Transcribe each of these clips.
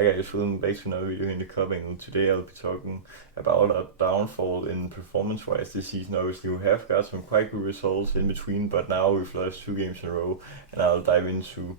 Hi guys, welcome back to another video in the Cup Angle. Today I'll be talking about a downfall in performance-wise this season. Obviously we have got some quite good results in between, but now we've lost 2 games in a row, and I'll dive into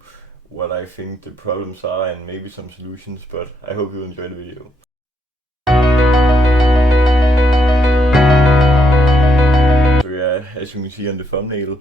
what I think the problems are and maybe some solutions, but I hope you enjoy the video. So yeah, as you can see on the thumbnail,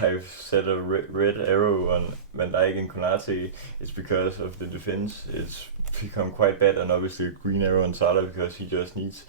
I've set a red arrow on Van Dijk and Konate. It's because of the defense. It's become quite bad, and obviously a green arrow on Salah because he just needs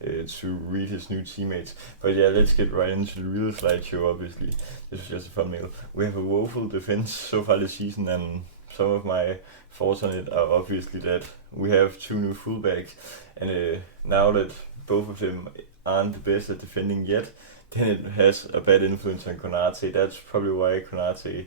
to read his new teammates. But yeah, let's get right into the real slideshow. Obviously, this is just a thumbnail. We have a woeful defense so far this season, and some of my thoughts on it are obviously that we have 2 new fullbacks, and now that both of them aren't the best at defending yet, then it has a bad influence on Konate. That's probably why Konate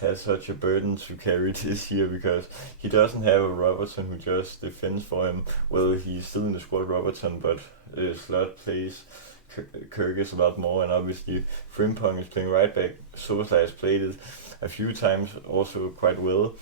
has such a burden to carry this year, because he doesn't have a Robertson who just defends for him. Well, he's still in the squad, Robertson, but Slot plays Kyrgios a lot more, and obviously Frimpong is playing right back. Szoboszlai has played it a few times also quite well,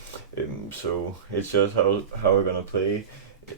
so it's just how we're gonna play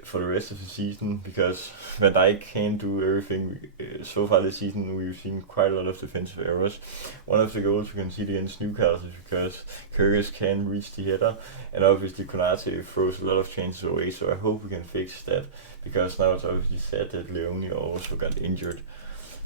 for the rest of the season, because Van Dijk can't do everything. So far this season we've seen quite a lot of defensive errors. One of the goals we can see against Newcastle is because Kyrgios can't reach the header, and obviously Konate throws a lot of chances away, so I hope we can fix that, because now it's obviously sad that Leone also got injured.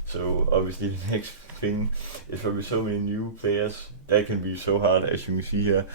So obviously the next thing is probably so many new players. That can be so hard, as you can see here.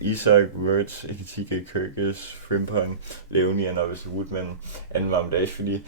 Isak, Wirtz, Ekitike, Kyrgios, Frimpong, Leone, and obviously Woodman and Mamdashvili.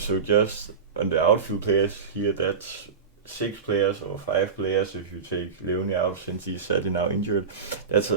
So just on the outfield players here, that's 6 players or 5 players if you take Leone out, since he's sadly now injured. That's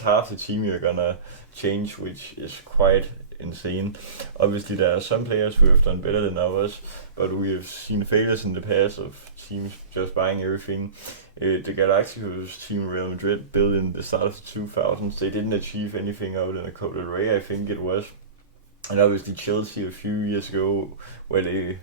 half the team you're gonna change, which is quite insane. Obviously there are some players who have done better than others, but we have seen failures in the past of teams just buying everything. The Galacticos team Real Madrid built in the start of the 2000s, they didn't achieve anything out in the Copa del Rey, I think it was. And obviously Chelsea a few years ago, where they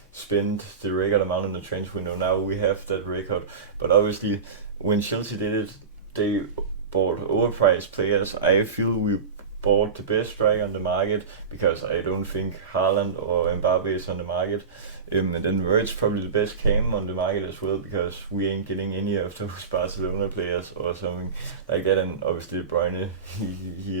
spent the record amount in the transfer window. Now we have that record, but obviously when Chelsea did it, they bought overpriced players. I feel we bought the best striker on the market, because I don't think Haaland or Mbappe is on the market. And then Wirtz probably the best cam on the market as well, because we ain't getting any of those Barcelona players or something like that. And obviously De Bruyne, he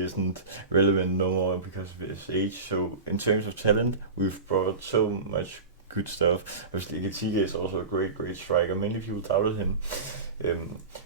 isn't relevant no more because of his age. So in terms of talent, we've brought so much good stuff. Obviously Ekitike is also a great striker. Many people doubted him.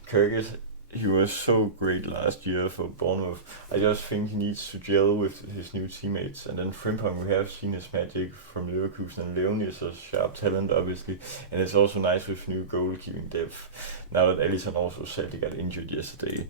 Kyrgios, he was so great last year for Bournemouth. I just think he needs to gel with his new teammates. And then Frimpong, we have seen his magic from Leverkusen, and Leone is a sharp talent obviously, and it's also nice with new goalkeeping depth, now that Alisson also sadly got injured yesterday.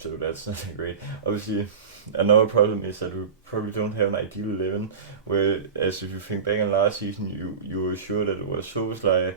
So that's not great. Obviously another problem is that we probably don't have an ideal 11, whereas if you think back on last season, you were sure that it was Szoboszlai,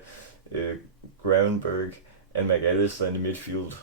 Gravenberch and McAllister in the midfield.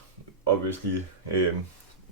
Obviously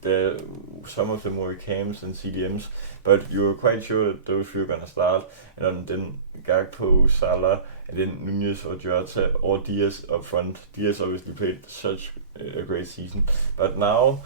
some of them were cams and CDMs, but you were quite sure that those were gonna start, and then Gakpo, Salah, and then Nunez or Jota or Diaz up front. Diaz obviously played such a great season, but now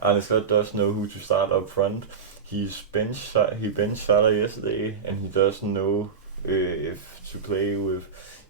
Arne Slot does know who to start up front. He benched Salah yesterday, and he doesn't know if to play with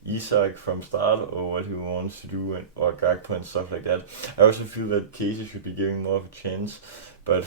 Isak from start or what he wants to do, or Gakpo and stuff like that. I also feel that Casey should be giving more of a chance, but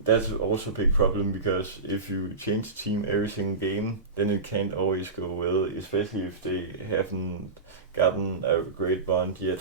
that's also a big problem, because if you change the team every single game, then it can't always go well, especially if they haven't gotten a great bond yet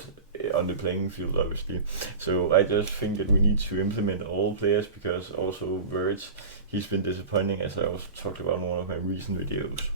on the playing field obviously. So I just think that we need to implement all players, because also Wirtz, he's been disappointing, as I also talked about in one of my recent videos.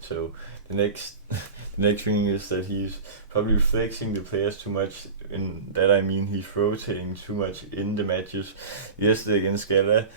So the next thing is that he's probably flexing the players too much. In that I mean he's rotating too much in the matches. Yesterday against Gala,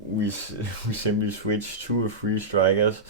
we simply switched 2 or 3 strikers.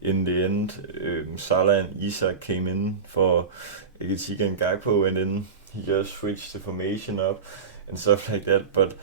In the end, Salah and Isak came in for Ekitike and Gakpo, and then he just switched the formation up and stuff like that. But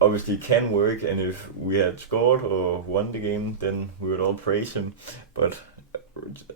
obviously it can work, and if we had scored or won the game, then we would all praise him. But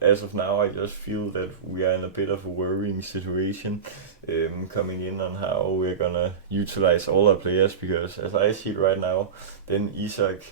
as of now, I just feel that we are in a bit of a worrying situation, coming in on how we're gonna utilize all our players, because as I see it right now, then Isak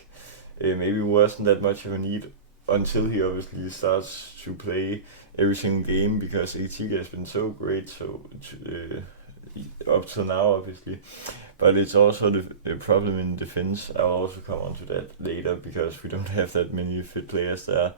maybe wasn't that much of a need until he obviously starts to play every single game, because Etika has been so great up till now, obviously. But it's also the problem in defense. I'll also come on to that later, because we don't have that many fit players there.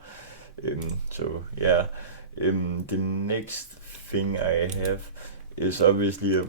So yeah, the next thing I have is obviously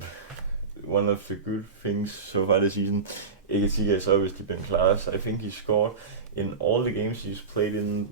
one of the good things so far this season. Eketika has obviously been class. I think he scored in all the games he's played in,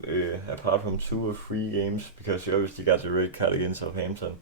apart from 2 or 3 games, because he obviously got the red card against Southampton.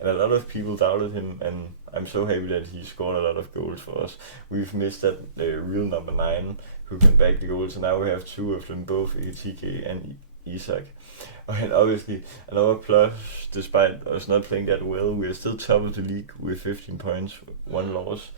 And a lot of people doubted him, and I'm so happy that he scored a lot of goals for us. We've missed that real number 9 who can back the goals, and now we have 2 of them, both Eketika and Isak. And obviously, another plus, despite us not playing that well, we are still top of the league with 15 points, 1 loss.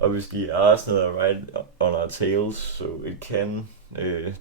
Obviously, Arsenal are right on our tails, so it can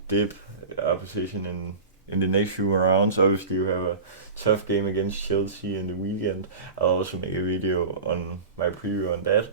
dip our position in the next few rounds. Obviously, we have a tough game against Chelsea in the weekend. I'll also make a video on my preview on that.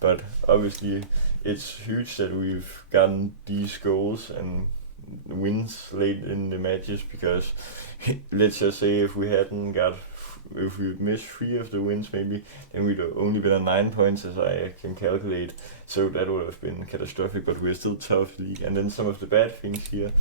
But obviously, it's huge that we've gotten these goals and wins late in the matches, because let's just say if we missed 3 of the wins maybe, then we'd only been on 9 points, as I can calculate, so that would have been catastrophic. But we're still top of the league. And then some of the bad things here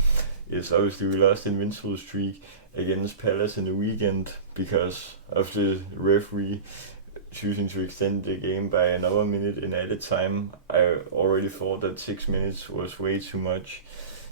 is obviously we lost the invincible streak against Palace in the weekend because of the referee choosing to extend the game by another minute in added time. I already thought that 6 minutes was way too much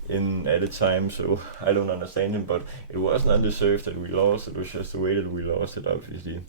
in added time, so I don't understand him, but it wasn't undeserved that we lost. It was just the way that we lost it, obviously.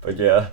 But yeah,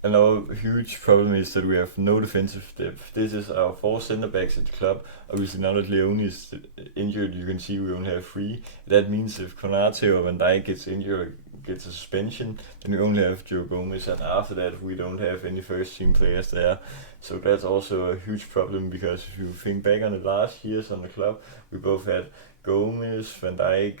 another huge problem is that we have no defensive depth. This is our 4 centre backs at the club. Obviously, now that Leone is injured, you can see we only have 3. That means if Konate or Van Dijk gets injured, gets a suspension, then we only have Joe Gomez, and after that we don't have any first team players there. So that's also a huge problem, because if you think back on the last years on the club, we both had Gomez, Van Dijk,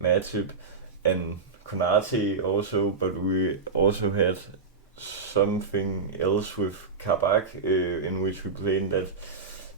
Matip and Konate also, but we also had something else with Kabak, in which we played in that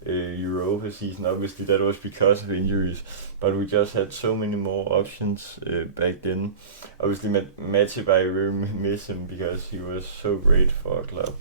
Europa season. Obviously that was because of injuries, but we just had so many more options back then. Obviously Matip, I really miss him because he was so great for our club.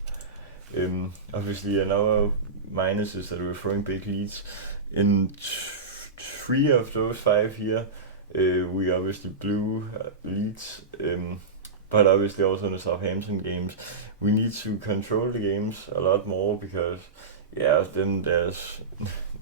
Obviously another minus is that we're throwing big leads. In 3 of those 5 here, we obviously blew leads, but obviously also in the Southampton games we need to control the games a lot more, because then there's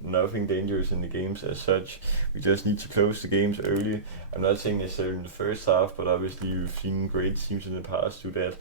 nothing dangerous in the games as such. We just need to close the games early. I'm not saying necessarily in the first half, but obviously you've seen great teams in the past do that.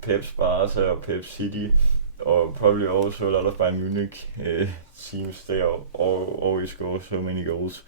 Pep's Barca or Pep's City, or probably also a lot of Bayern Munich teams, they always score so many goals.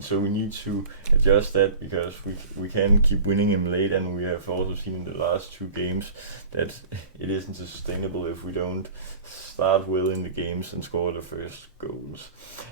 So we need to adjust that, because we can keep winning him late, and we have also seen in the last 2 games that it isn't sustainable if we don't start well in the games and score the first goals.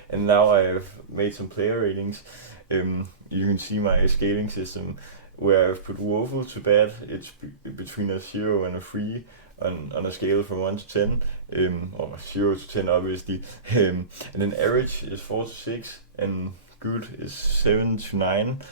And now I have made some player ratings. You can see my scaling system where I've put Woeful to bad. It's between a 0 and a 3 on a scale from 1 to 10, or 0 to 10 obviously. And then average is 4 to 6, and good is 7 to 9,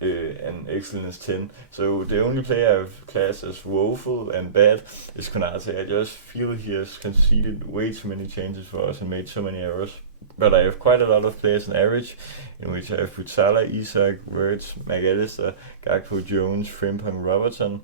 and excellent is 10. So the only player I've classed as woeful and bad is Konate. I just feel he has conceded way too many chances for us and made so many errors. But I have quite a lot of players in average, in which I have put Salah, Isak, Wirtz, McAllister, Gakpo, Jones, Frimpong, Robertson.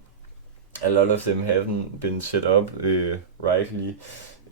A lot of them haven't been set up rightly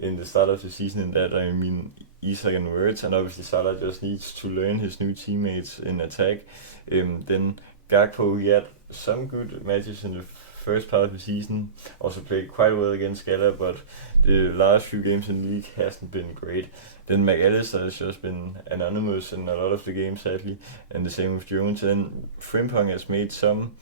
in the start of the season. In that I mean Isak and Wirtz, and obviously Salah just needs to learn his new teammates in attack. Then Gakpo, he had some good matches in the first part of the season, also played quite well against Gala, but the last few games in the league hasn't been great. Then McAllister has just been anonymous in a lot of the games, sadly, and the same with Jones. And then Frimpong has made some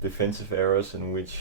defensive errors in which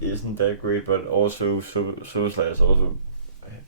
isn't that great, but also Szoboszlai has also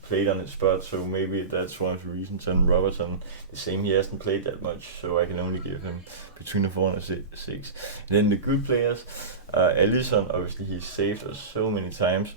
played on his spot, so maybe that's one of the reasons. And Robertson, the same, he hasn't played that much, so I can only give him between a 4 and a 6. And then the good players, Alisson, obviously he saved us so many times.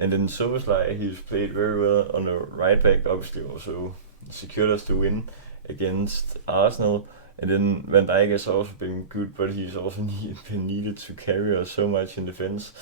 And then Szoboszlai, he's played very well on the right back, obviously also secured us the win against Arsenal. And then Van Dijk has also been good, but he's also been needed to carry us so much in defense.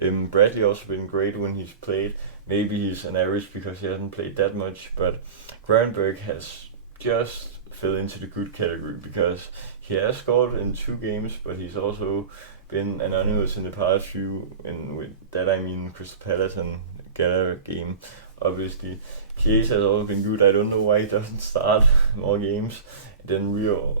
Bradley also been great when he's played. Maybe he's an average because he hasn't played that much, but Gravenberch has just fell into the good category because he has scored in 2 games, but he's also been anonymous in the past few, and with that I mean Crystal Palace and Gallagher game. Obviously, Chiesa has also been good. I don't know why he doesn't start more games. And then Rio,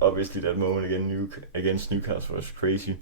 obviously that moment against Newcastle was crazy.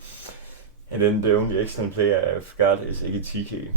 And then the only excellent player I've got is Ekitike.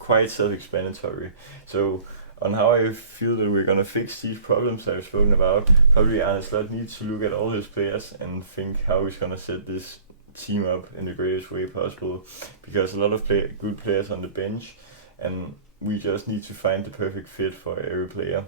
Quite self-explanatory. So on how I feel that we're gonna fix these problems I've spoken about, probably Arne Slot needs to look at all his players and think how he's gonna set this team up in the greatest way possible, because a lot of good players on the bench, and we just need to find the perfect fit for every player.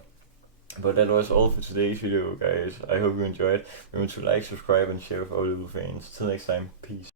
But that was all for today's video, guys. I hope you enjoyed. Remember to like, subscribe, and share with all Liverpool fans. Till next time, peace.